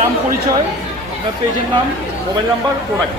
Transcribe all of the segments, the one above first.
নাম পরিচয়, আপনার পেজের নাম, মোবাইল নাম্বার, প্রোডাক্ট।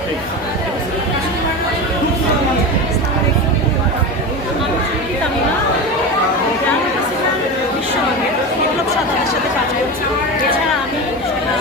বিপ্লব সাধনের সাথে কাজ করছি। এছাড়া আমি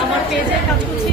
আমার পেজে কাজ করছি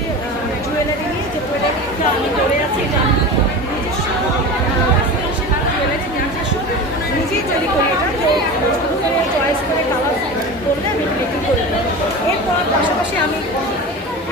জুয়েলারি নিয়ে, যে প্রোডাক্টটা আমি করে আছি এটা আমি নিজস্ব জুয়েলারি নিজেই তৈরি করি। এটা তো চয়েস করে কালার করলে আমি বিক্রি করি। এরপর পাশাপাশি আমি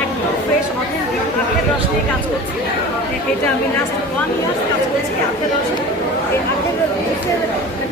একদম ফ্রেশ অথেন্টিক আখের রস নিয়ে কাজ করছি। এটা আমি লাস্ট 1 ইয়ার কাজ করছি আখের রসে। এই আখের রসের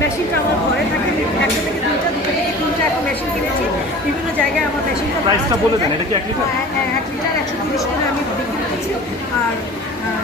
মেশিনটা আমার ঘরে থাকে, 1 থেকে 2টা, 2 থেকে 3টা এখন মেশিন কিনেছি। বিভিন্ন জায়গায় আমার মেশিনটা প্রাইসটা বলে দেন, এটা কি 1 লিটার? 1 লিটার 130 করে আমি বিক্রি করছি। আর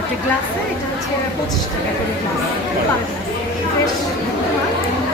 যে গ্লাসে এটা হচ্ছে 25 টাকা করে গ্লাস, পার গ্লাস ফ্রেশ।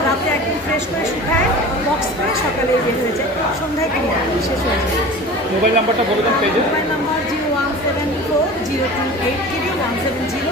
রাতে একদম ফ্রেশ করে শুকায় বক্স করে সকালে বের হয়ে যায়, সন্ধ্যায় কিনে শেষ হয়ে যায়। মোবাইল নাম্বারটা বলে দেন পেজে। Mobile number 01740283 170।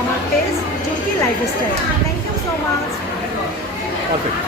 আমার page Chumki lifestyle. Thank you so much. Perfect.